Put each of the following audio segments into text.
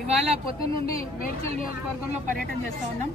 ఇవాళ పొద్దు నుండి మేడ్చల్ నియోజకవర్గంలో పర్యటన చేస్తా ఉన్నాం.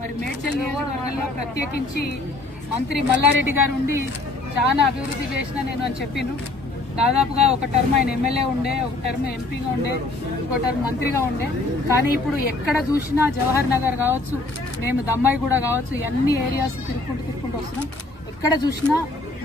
మరి మేడ్చల్ నియోజకవర్గంలో ప్రత్యేకించి మంత్రి మల్లారెడ్డి గారు ఉండి చాలా అభివృద్ధి చేసిన నేను అని చెప్పిండ్రు. దాదాపుగా ఒక టర్మ్ ఆయన ఎమ్మెల్యే ఉండే, ఒక టర్మ్ ఎంపీగా ఉండే, ఒక టర్మ్ మంత్రిగా ఉండే. కానీ ఇప్పుడు ఎక్కడ చూసినా జవహర్ నగర్ కావచ్చు, మేము దమ్మాయిగూడ కావచ్చు, అన్ని ఏరియాస్ తిరుక్కుంటూ వస్తున్నాం. ఎక్కడ చూసినా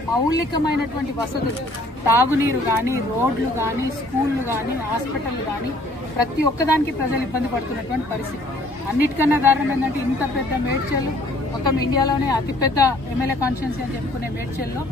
మౌలికమైనటువంటి వసతులు, తాగునీరు కానీ, రోడ్లు కానీ, స్కూళ్లు కానీ, హాస్పిటల్ కానీ ప్రతి ఒక్కదానికి ప్రజలు ఇబ్బంది పడుతున్నటువంటి పరిస్థితి. అన్నిటికన్నా దారుణం ఏంటంటే ఇంత పెద్ద మేడ్చల్, మొత్తం ఇండియాలోనే అతిపెద్ద ఎమ్మెల్యే కాన్స్టిట్యున్సీ అని చెప్పుకునే మేడ్చల్లో,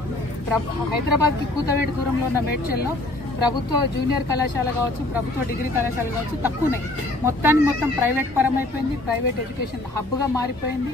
హైదరాబాద్ కి కూతవేడి దూరంలో ఉన్న మేడ్చల్లో ప్రభుత్వ జూనియర్ కళాశాల కావచ్చు, ప్రభుత్వ డిగ్రీ కళాశాల కావచ్చు తక్కువనే. మొత్తం ప్రైవేట్ పరం అయిపోయింది. ప్రైవేట్ ఎడ్యుకేషన్ హబ్గా మారిపోయింది.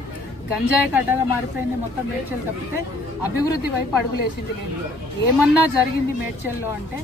గంజాయి కడ్డగా మారిపోయింది. మొత్తం మేడ్చల్ తప్పితే అభివృద్ధి వైపు అడుగులేసింది లేదు. ఏమన్నా జరిగింది మేడ్చల్లో అంటే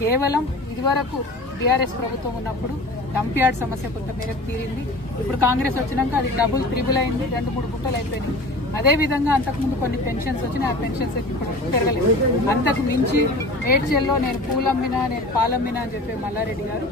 కేవలం ఇదివరకు టీఆర్ఎస్ ప్రభుత్వం ఉన్నప్పుడు డంప్యార్డ్ సమస్య కొంత మేరకు తీరింది. ఇప్పుడు కాంగ్రెస్ వచ్చినాక అది డబుల్ త్రిబుల్ అయింది, 2-3 గుంటలు అయిపోయింది. అదేవిధంగా అంతకుముందు కొన్ని పెన్షన్స్ వచ్చినాయి, ఆ పెన్షన్స్ ఇప్పుడు పెరగలేదు. అంతకు మించి మేడ్చల్లో నేను పూలమ్మినా, నేను పాలమ్మినా అని చెప్పే మల్లారెడ్డి గారు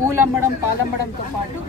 పూలమ్మడం, పాలమ్మడంతో పాటు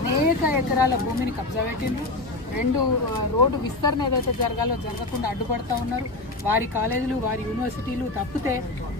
అనేక ఎకరాల భూమిని కబ్జా పెట్టిండ్రు. 2 రోడ్డు విస్తరణ ఏదైతే జరగాలో జరగకుండా అడ్డుపడతా ఉన్నారు. వారి కాలేజీలు, వారి యూనివర్సిటీలు తప్పితే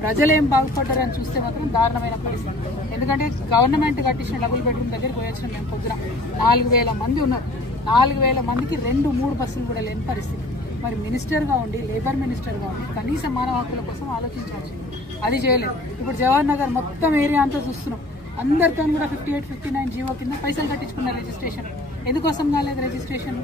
ప్రజలేం బాగుపడ్డారని చూస్తే మాత్రం దారుణమైన పరిస్థితి. ఎందుకంటే గవర్నమెంట్ కట్టించిన డబుల్ బెడ్రూమ్ దగ్గరికి పోయొచ్చిన మేము పొద్దున 4000 మంది ఉన్నారు. 4000 మందికి 2-3 బస్సులు కూడా లేని పరిస్థితి. మరి మినిస్టర్గా ఉండి, లేబర్ మినిస్టర్గా ఉండి కనీస మానవ హక్కుల కోసం ఆలోచించాల్సింది, అది చేయలేదు. ఇప్పుడు జవహర్ నగర్ మొత్తం ఏరియా అంతా చూస్తున్నాం. అందరితో కూడా 58, 59 జీవో కింద పైసలు కట్టించుకున్న రిజిస్ట్రేషన్. ఎందుకోసం కాలేదు రిజిస్ట్రేషన్?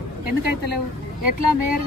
ఎందుకైతే లేవు? ఎట్లా మేయర్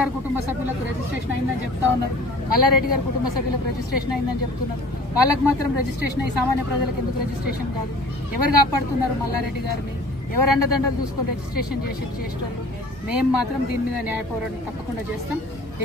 గారి కుటుంబ సభ్యులకు రిజిస్ట్రేషన్ అయిందని చెప్తా ఉన్నారు, మల్లారెడ్డి గారి కుటుంబ సభ్యులకు రిజిస్ట్రేషన్ అయిందని చెప్తున్నారు. వాళ్ళకు మాత్రం రిజిస్ట్రేషన్ అయ్యి సామాన్య ప్రజలకు ఎందుకు రిజిస్ట్రేషన్ కాదు? ఎవరు కాపాడుతున్నారు మల్లారెడ్డి గారిని? ఎవరు అండదండలు చూసుకొని రిజిస్ట్రేషన్ చేసేటోళ్ళు? మేము మాత్రం దీని మీద న్యాయ పోరాటం తప్పకుండా చేస్తాం.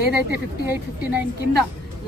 ఏదైతే 58, 59 కింద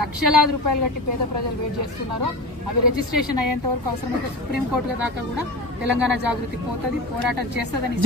లక్షలాది రూపాయలు కట్టి పేద ప్రజలు వెయిట్ చేస్తున్నారో అవి రిజిస్ట్రేషన్ అయ్యేంత వరకు అవసరమైతే సుప్రీంకోర్టు దాకా కూడా తెలంగాణ జాగృతి పోతుంది, పోరాటం చేస్తుందని.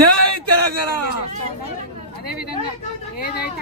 అదేవిధంగా ఏదైతే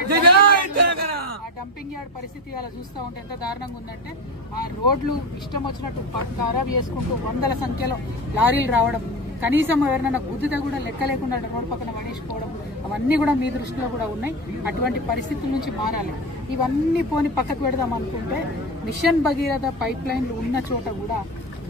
ఆ డంపింగ్ యార్డ్ పరిస్థితి అలా చూస్తూ ఉంటే ఎంత దారుణంగా ఉందంటే, ఆ రోడ్లు ఇష్టం వచ్చినట్టు ఖరాబ్ చేసుకుంటూ 100ల సంఖ్యలో లారీలు రావడం, కనీసం ఎవరైనా గుద్దితే కూడా లెక్క లేకుండా రోడ్ పక్కన పడేసుకోవడం, అవన్నీ కూడా మీ దృష్టిలో కూడా ఉన్నాయి. అటువంటి పరిస్థితుల నుంచి మారాలి. ఇవన్నీ పోని పక్కకు పెడదాం అనుకుంటే మిషన్ భగీరథ పైప్ లైన్లు ఉన్న చోట కూడా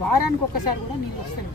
వారానికి ఒక్కసారి కూడా నీళ్ళు వస్తాయి.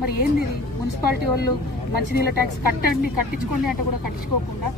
మరి ఏంది ఇది? మున్సిపాలిటీ వాళ్ళు మంచినీళ్ళ ట్యాక్స్ కట్టించుకోండి అంటే కూడా కట్టించుకోకుండా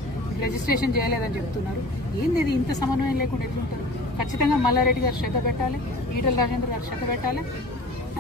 రిజిస్ట్రేషన్ చేయలేదని చెప్తున్నారు. ఏంది ఇది? ఇంత సమన్వయం లేకుండా ఎట్లుంటారు? ఖచ్చితంగా మల్లారెడ్డి గారు శ్రద్ధ పెట్టాలి, ఈటల రాజేందర్ గారు శ్రద్ధ పెట్టాలి.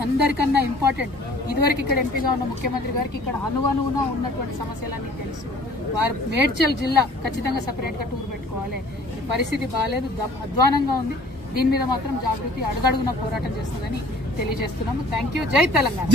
అందరికన్నా ఇంపార్టెంట్, ఇదివరకు ఇక్కడ ఎంపీగా ఉన్న ముఖ్యమంత్రి గారికి ఇక్కడ అనువనువున ఉన్నటువంటి సమస్యలన్నీ తెలుసు. వారు మేడ్చల్ జిల్లా ఖచ్చితంగా సపరేట్గా టూర్ పెట్టుకోవాలి. ఈ పరిస్థితి బాగాలేదు, అధ్వానంగా ఉంది. దీని మీద మాత్రం జాగృతి అడుగడుగున పోరాటం చేస్తుందని తెలియజేస్తున్నాము. Thank you. జై తెలంగాణ.